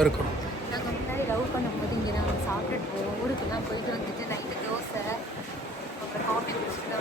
இருக்கும். நாங்கள் முன்னாடி லவ் பண்ணும்போது இங்கே நாங்கள் சாப்பிட்டுட்டு போவோம். ஊருக்குலாம் போயிட்டு வந்துட்டு நைட்டு தோசை அப்புறம் காஃபி குடிச்சுட்டு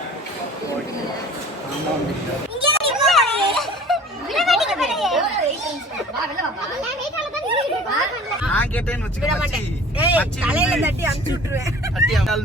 நான் கேட்டேன்னு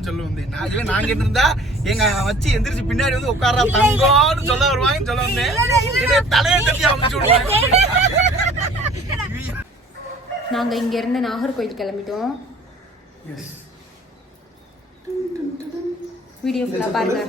சொல்லுவேன். நான் கேட்டிருந்தா எங்க வச்சு எந்திரிச்சு பின்னாடி வந்து உட்கார்றா தங்கம்னு சொல்ல வருவாங்கன்னு சொல்ல வந்தேன். தலையை தட்டி அமுச்சு விடுவேன். நாங்கள் இங்கேருந்து நாகர்கோயில் கிளம்பிட்டோம். வீடியோ ஃபுல்லாக பாருங்க.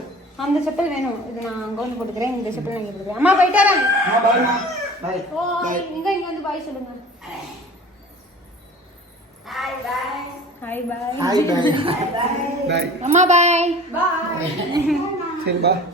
அந்த செப்பல் வேணும், இது நான் அங்கே வந்து போட்டுக்கிறேன். இந்த செப்பல் நான் இங்கே போட்டுக்கிறேன். அம்மா போயிட்டு வரேன். இங்கே வந்து பாய் சொல்லுங்க. Hi bye. அம்மா பாய்.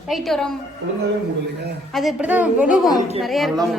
போயிட்டு வரோம். அது இப்படிதான் விடுவோம், நிறைய இருக்கும்.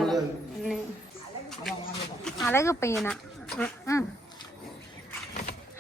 அழகு பையனா.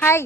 ஹாய்.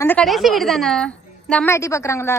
அந்த கடைசி வீடு தானே இந்த அம்மா எட்டி பாக்குறாங்களா?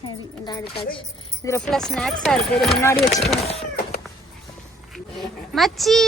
சரி, எடுத்தாச்சு. இதுல ஃபுல்லா ஸ்நாக்ஸா இருக்கு, இது முன்னாடி வச்சுக்கணும். மச்சி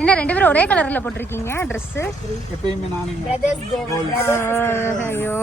என்ன ரெண்டு பேரும் ஒரே கலர்ல போட்டிருக்கீங்க ட்ரெஸ்? எப்பயுமே நானே. ஐயோ,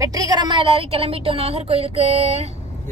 வெற்றிகரமா எல்லாரும் கிளம்பிட்டோம் நாகர்கோயிலுக்கு.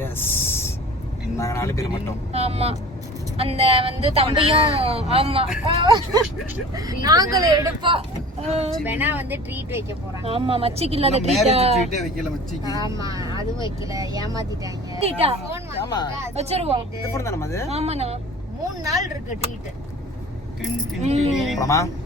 எஸ், நாங்க 4 பேர் மட்டும். ஆமா, அந்த வந்து தம்பியும். ஆமா, நாங்களே எடுப்போம். வேணா வந்து ட்ரீட் வைக்க போறாங்க. ஆமா, மச்சிக்கு இல்லாத ட்ரீட்டே வைக்கல மச்சிக்கு. ஆமா, அதுவும் வைக்கல, ஏமாத்திட்டாங்க. ஆமா, வச்சிருவோம். எப்போ தானே அது? ஆமாண்ணா, 3 நாள் இருக்கு ட்ரீட்.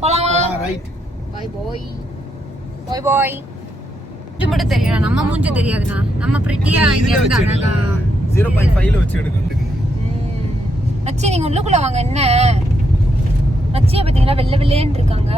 போலாமா? Right. Bye bye. Bye bye. மட்டும் தெரியும், நம்ம மூஞ்சி தெரியாதுண்ணா. நம்ம பிரிட்டியா இங்க இருந்து அழகா 0.5ல வச்சு எடுக்கணும். மச்சி நீங்க உள்ளுக்குள்ள வாங்க. என்ன மச்சியை பாத்தீங்களா, வெள்ளை வெள்ளைன்னு இருக்காங்க.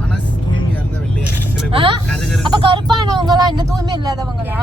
மனசு தூய்மையா இருந்தா வெள்ளையா இருக்கு. அப்ப கருப்பானவங்க எல்லாம் இந்த தூய்மை இல்லாதவங்களா?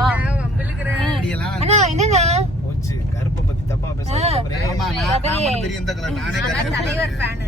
அண்ணா என்னண்ணா போச்சு, கருப்பை பத்தி தப்பா பேசாதீங்க. ஆமா, நான் தெரியும் இந்த கலர். நானே தலைவர் ஃபேன்.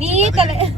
நீ தலைவர்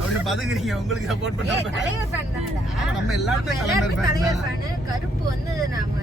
அப்படி பதுங்குறீங்க. உங்களுக்கு சப்போர்ட் பண்றேன். தலைவர் ஃபேன் தானடா. நம்ம எல்லாரும் தலைவர் ஃபேன். கருப்பு வந்து நம்ம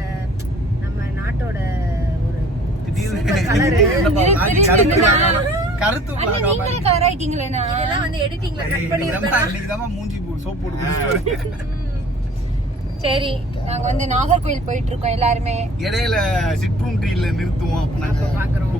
நாட்டோட ஒரு கருத்து நீங்களே கலர் ஆயிட்டீங்களேண்ணா. இதெல்லாம் வந்து எடிட்டிங்ல கட் பண்ணிருக்கேன். இன்னைக்கு மூஞ்சி சோப் போட்டு குடிச்சிட்டு. சரி, நாங்க வந்து நாகர்கோயில் போயிட்டு இருக்கோம் எல்லாருமே. இடையில சிட்ரூம் ட்ரீல நிறுத்துவோம். அப்ப நாங்க பாக்குறோம்.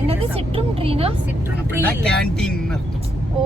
என்னது சிட்ரூம் ட்ரீனா? சிட்ரூம் ட்ரீ கேண்டீன் அர்த்தம். ஓ,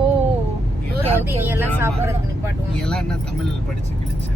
ஓகே ஓகே. நீங்க எல்லாம் சாப்பிடுறதுக்கு நிப்பாட்டுவோம். நீங்க எல்லாம் என்ன தமிழ்ல படிச்சு கிழிச்சு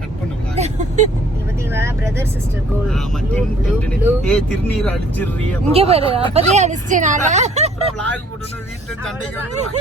கட் பண்ணுவா. நீங்க பாத்தீங்களா பிரதர் சிஸ்டர் கோல். ஆமா, திருநீர் அடிச்சிடுறியே. இங்க பாரு, அப்பதே அடிச்சேனால vlog போடுறோம். வீட்ல சண்டைக்கு வந்துருவாங்க.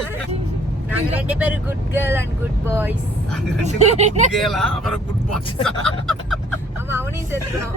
நாங்க ரெண்டு பேரும் good girl and good boys. நாங்க ரெண்டு பேரும் குட் கேர்ளா அப்புறம் குட் பாய்ஸ். ஆமா, அவனையும் சேர்த்துக்கணும்.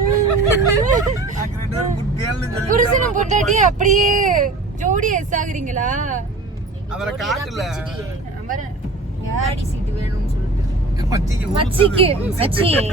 நாங்க ரெண்டு பேரும் குட் கேர்ள்னு சொல்லி புருஷனும் பொண்டாட்டி அப்படியே ஜோடி எஸ் ஆகுறீங்களா? அவரை காட்டல. அவரை யாடி சீட் வேணும்னு சொல்லிட்டு மச்சிக்கு மச்சி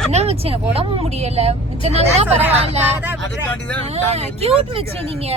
என்ன மச்சி, எனக்கு உடம்பு முடியல. மிச்ச நாளா பரவாயில்ல. அதுக்காண்டி தான் விட்டாங்க. கியூட் மச்சி நீங்க.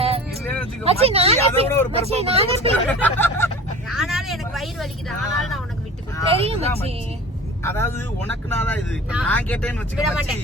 மச்சி நானே ஆனாலும் எனக்கு வயிறு வலிக்குது. ஆனாலும் நான் உனக்கு விட்டு தெரியும் மச்சி. அதாவது உனக்குனாதான் இது. இப்ப நான் கேட்டேன்னு வச்சுக்க மச்சி,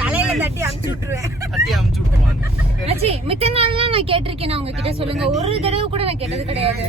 தலையில தட்டி அமுச்சு விட்டுருவேன். தட்டி அமுச்சு விட்டுருவான். மச்சி மித்த நாள்லாம் நான் கேட்டிருக்கேன். நான் உங்ககிட்ட சொல்லுங்க, ஒரு தடவை கூட நான் கேட்டது கிடையாது.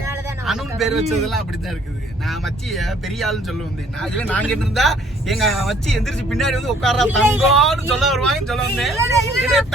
அனு பேர் வச்சதெல்லாம் அப்படித்தான் இருக்குது. நான் மச்சி பெரிய ஆளுன்னு சொல்ல வந்தேன். நான் கேட்டிருந்தா எங்க மச்சி எந்திரிச்சு பின்னாடி வந்து உட்கார்றா தங்கம்னு சொல்ல வருவாங்கன்னு சொல்ல வந்தேன்.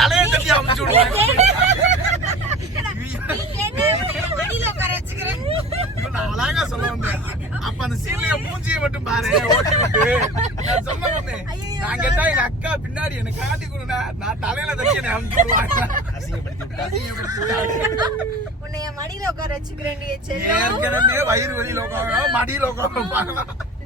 தலையை தட்டி அமுச்சு விடுவாங்க. நான் அழகா சொல்ல வந்தேன். அப்ப அந்த சீலைய மூஞ்சியை மட்டும் பாரு, ஓட்டி விட்டு நான் சொல்ல வந்தேன். நான் கேட்டா எங்க அக்கா பின்னாடி எனக்கு காட்டி கொடுனா, நான் தலையில தட்டி என்னை அமுச்சு விடுவாங்க. உன்னைய மடியில உட்கார வச்சுக்கிறேன். ஏற்கனவே வயிறு வலியில உட்கார, மடியில உட்கார.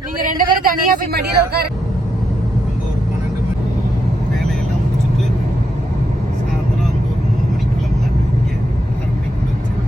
நீங்க ரெண்டு பேரும் தனியா போய் மடியில உட்காரு. ஒரு 12 மணி வேலையெல்லாம் முடிச்சுட்டு சாயந்தரம் அந்த ஒரு 3 மணிக்கு கிளம்புனா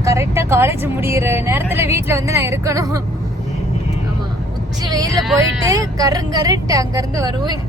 கரெக்டா காலேஜ் முடியிற நேரத்துல வீட்டுல வந்து நான் இருக்கணும். ஆமா, உச்சி வெயில்ல போயிட்டு கருங்கருட்டு அங்க இருந்து வருவேன்.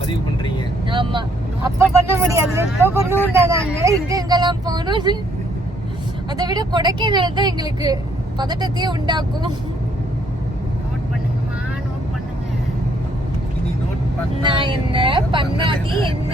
பதிவு பண்றீங்க. ஆமா, அப்ப பண்ண முடியாது, இப்ப பண்ணுவோம்டா நாங்க. எங்கெல்லாம் போகணும். அதை விட கொடைக்கானல் தான் எங்களுக்கு பதட்டத்தையே உண்டாக்கும். நோட் பண்ணுங்கம்மா, நோட் பண்ணுங்க. இனி நோட் நான் என்ன பண்ணாதி என்ன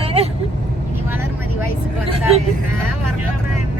இனி வளர்மதி வயசுக்கு வந்தா என்ன, வரலன்னா என்ன.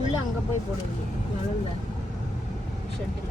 உள்ள அங்க போய் போடுங்க, நல்ல ஷெட்ல.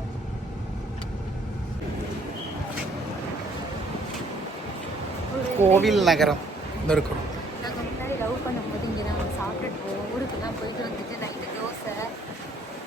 கோவில் நகரம் இந்த இருக்கணும். நாங்கள் முன்னாடி லவ் பண்ணும்போது இங்கே நாங்கள் சாப்பிட்டுட்டு போவோம். ஊருக்குலாம் போயிட்டு வந்துட்டு நைட்டு தோசை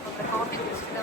அப்புறம் காஃபி குடிச்சுட்டு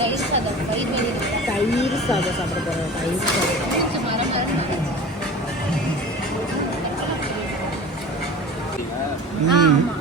தயிர் சாதம் தயிர் சாதம் சாப்பிட போறோம். தயிர் சாதம் கொஞ்சம் மரம்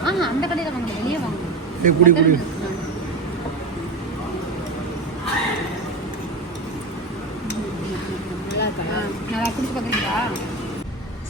ஆமாம். அந்த கடையில் வாங்க, வெளியே வாங்க. குடி குடி. நல்லா குடிச்சு பார்க்குறீங்களா?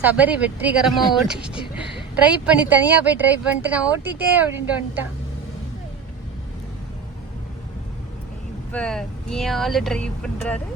சபரி வெற்றிகரமா ஓட்டிட்டு ட்ரை பண்ணி தனியா போய் ட்ரை பண்ணிட்டு நான் ஓட்டிட்டேன் அப்படின்ட்டு வந்துட்டான். இப்ப என் ஆளு ட்ரை பண்றாரு.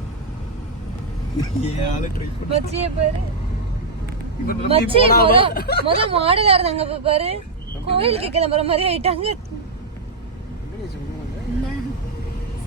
மச்சிய பாரு, மச்சிய முத மாடலா இருந்தாங்க. இப்ப பாரு கோயிலுக்கு கிளம்புற மாதிரி ஆயிட்டாங்க.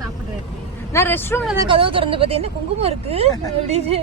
சாப்பிடுறாரு. நான் ரெஸ்ட் ரூம்ல தான் கதவு திறந்து பார்த்தேன், என்ன குங்குமம் இருக்கு அப்படின்னு.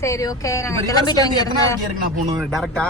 சரி ஓகே, நாங்க கிளம்பிட்டு வாங்க. நான் போகணும் டைரக்டா.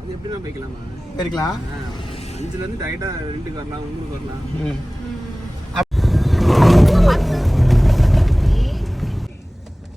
அது எப்படி நான் போய்க்கலாமா? போய்க்கலாம். 5ல இருந்து டைரக்டா வீட்டுக்கு வரலாம், உங்களுக்கு வரலாம்.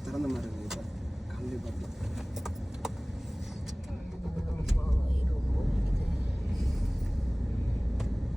திறந்த மாதிரி இருக்கு இப்ப. கண்டிப்பா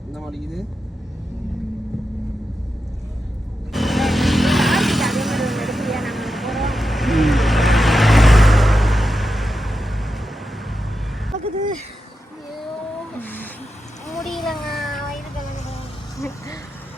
என்ன மாட்டேங்குது?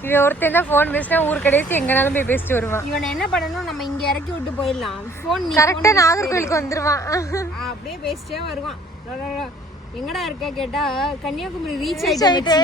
இவன் ஒருத்தன் தான் போன் பேசினா ஊர் கடைசி எங்கனாலும் போய் பேசிட்டு வருவான். இவனை என்ன பண்ணணும், நம்ம இங்க இறக்கி விட்டு போயிடலாம். போன் கரெக்டா நாகர்கோயிலுக்கு வந்துருவான். அப்படியே பேசிட்டே வருவான். எங்கடா இருக்க கேட்டா கன்னியாகுமரி ரீச் ஆயிட்டு.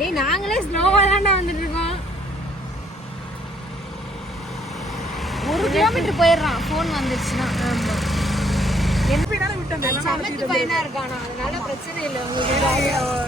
டேய் நாங்களே ஸ்னோவா தான்டா வந்துட்டு இருக்கோம். 1 கிலோமீட்டர் போயிடுறான் போன் வந்துருச்சுன்னா. ஆமா, சமைச்சு பையனா இருக்கானா, அதனால பிரச்சனை இல்லை உங்களுக்கு.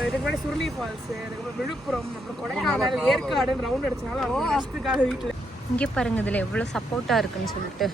இதுக்கு முன்னாடி சுருளி ஃபால்ஸ், அதுக்கப்புறம் விழுப்புரம், அப்புறம் கொடைக்கானல், ஏற்காடு ரவுண்ட் அடிச்சனால ரெஸ்ட்டுக்காக வீட்டுல. இங்கே பாருங்க இதுல எவ்வளவு சப்போர்ட்டா இருக்குன்னு சொல்லிட்டு.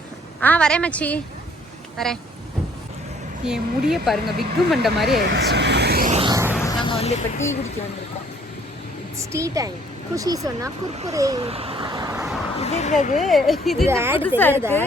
வரேன் மச்சி, வரேன். என் முடிய பாருங்க, விக்கு மண்ட மாதிரி ஆயிடுச்சு. நாங்க வந்து இப்ப டீ குடிக்க வந்திருக்கோம். It's tea time. குஷி சொன்னா குர்குரே. இது என்னது? இது புதுசா இருக்கு.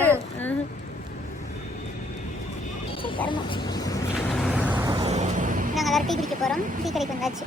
நாங்கள் எல்லாரும் டீ குடிக்க போகிறோம். டீ கடைக்கு வந்தாச்சு.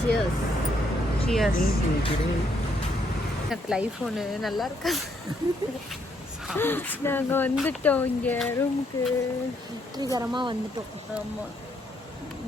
சியர்ஸ். சியர்ஸ். எனக்கு ஐஃபோனு நல்லா இருக்கா? நாங்க வந்துட்டோம் இங்க ரூமுக்கு. வெற்றிகரமா வந்துட்டோம். ஆமா,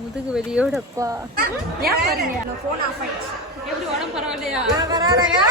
முதுகு வெளியோடப்பா. ஏன் பாருங்க, நான் போன் ஆஃப் ஆயிடுச்சு. எப்படி உடம்பு பரவாயில்லையா? வராதயா?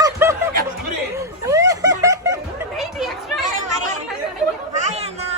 ஹாய் அண்ணா.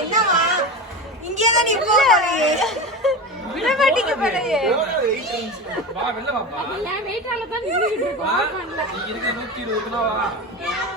என்னவா? இங்கே தான் நீ போறியே. விட மாட்டீங்க பாருங்க. வா வெல்ல வாப்பா. ஏன் வெயிட்டால தான் நின்னுட்டு இருக்கோம். நீ இருக்க 120 கிலோ வா.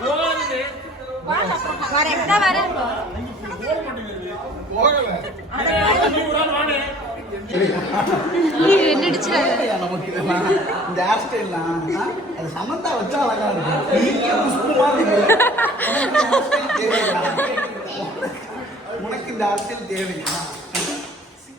போகுது. வரேன் தான் வரேன். போகல. நீ என்னடிச்சற? நமக்கு இதெல்லாம் இந்த ஹேர் ஸ்டைல்லாம் அது சமந்தா வச்சா அழகா இருக்கும். நீங்க புஷ்பமா இருக்கு. உனக்கு இந்த ஹேர் ஸ்டைல் தேவையா?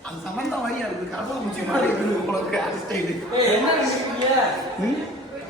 அது சமந்தா மாதிரியா இருக்கு. கரப்பா முச்சி மாதிரி இருக்கு உனக்கு ஹேர் ஸ்டைல். என்ன நினைக்கிறீங்க?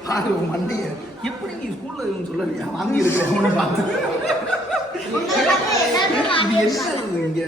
பாரு உன் மண்டைய எப்படி நீ ஸ்கூல்ல சொல்லலையா வாங்கி இருக்க அவனை பார்த்து. இது என்ன இங்க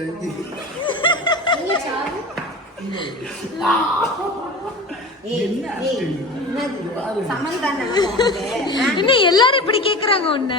இன்னும் எல்லாரும் இப்படி கேக்குறாங்க. உன்ன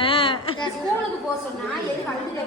ஸ்கூலுக்கு போக சொன்னா எதுக்கு அழுதுல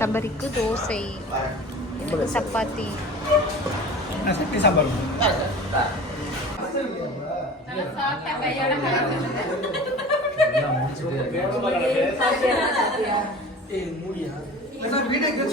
சம்பரிக்கு தோசை, எனக்கு சப்பாத்தி. சட்டி சாப்பாடு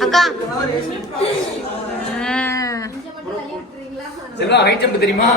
அக்கா செல்வா ஹை ஜம்ப் தெரியுமா?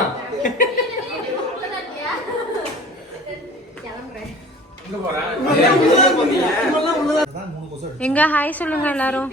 எங்க ஹாய் சொல்லுங்க எல்லாரும்.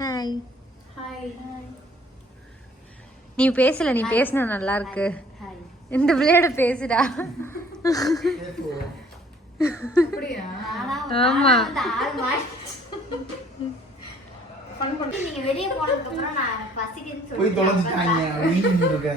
ஹாய். நீ பேசல, நீ பேசினா நல்லா இருக்கு. இந்த பிள்ளையோட பேசுடா. ஆமா நீங்க வெளிய போனதுக்கு அப்புறம் நான் பசிக்குதுன்னு போய் தொலைஞ்சிட்டாங்க அப்படின்னு இருக்க.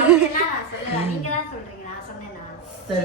அதெல்லாம் நான் சொல்லல, நீங்க தான் சொல்றீங்க. நான் சொன்னேனா?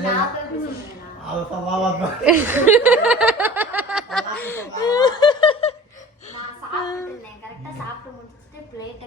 நான் போய் சொன்னேனா? நான் சாப்பிட்டுட்டேன். கரெக்ட்டா சாப்பிட்டு முடிச்சிட்டு பிளேட்டை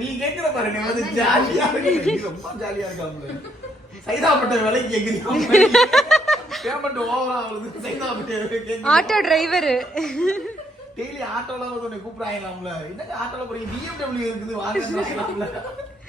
நீ கேக்குற பாருங்க, அது ஜாலியா இருக்கு. ரொம்ப ஜாலியா இருக்காங்க. சைதாப்பட்ட வேலைக்கு கேக்குறீங்க. பேமெண்ட் ஓவரா ஆகுது. சைதாப்பட்ட கேக்குறீங்க. ஆட்டோ டிரைவர் டெய்லி ஆட்டோல வந்து கூப்பிடுறாங்களாம்ல. என்னங்க ஆட்டோல போறீங்க? BMW இருக்குது வாங்கறாங்களாம்ல.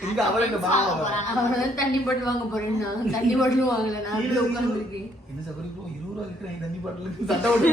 இங்க அவரே இந்த பாவம். அவன் தண்ணி பாட்டில் வாங்க போறேன். நான் தண்ணி பாட்டில் வாங்கல. நான் அப்படியே உட்கார்ந்துருக்கேன். என்ன சபரி ப்ரோ 20 ரூபாய் விற்கிறேன் தண்ணி பாட்டிலுக்கு சட்டை ஓட்டு.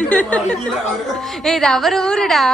இது அவர் ஊருடா.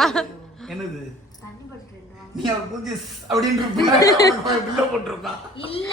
என்னது நீ அவர் புதுஸ் அப்படின்னு பில்ல போட்டுருக்கான்.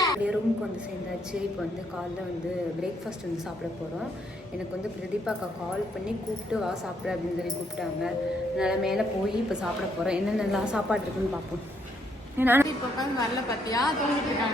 அப்படியே ரூமுக்கு வந்து சேர்ந்தாச்சு. இப்போ வந்து காலைல வந்து பிரேக்ஃபாஸ்ட் வந்து சாப்பிட போகிறோம். எனக்கு வந்து பிரதீபாக்கா கால் பண்ணி கூப்பிட்டு வா சாப்பிட அப்படின்னு சொல்லி கூப்பிட்டாங்க. அதனால் மேலே போய் இப்போ சாப்பிட போகிறோம். என்னென்னலாம் சாப்பாடு இருக்குன்னு பார்ப்போம்.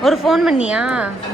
ஒரு ஃபோன் பண்ணியா?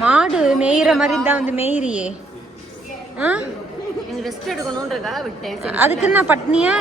மாடு மேயிற மாதிரி தான் வந்து மேயிறியே. ஆ எனக்கு ரெஸ்ட் எடுக்கணுன்றதுக்காக விட்டேன். அதுக்கு நான் பட்னியா?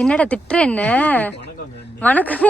என்னடா திட்டுற? என்ன வணக்கம்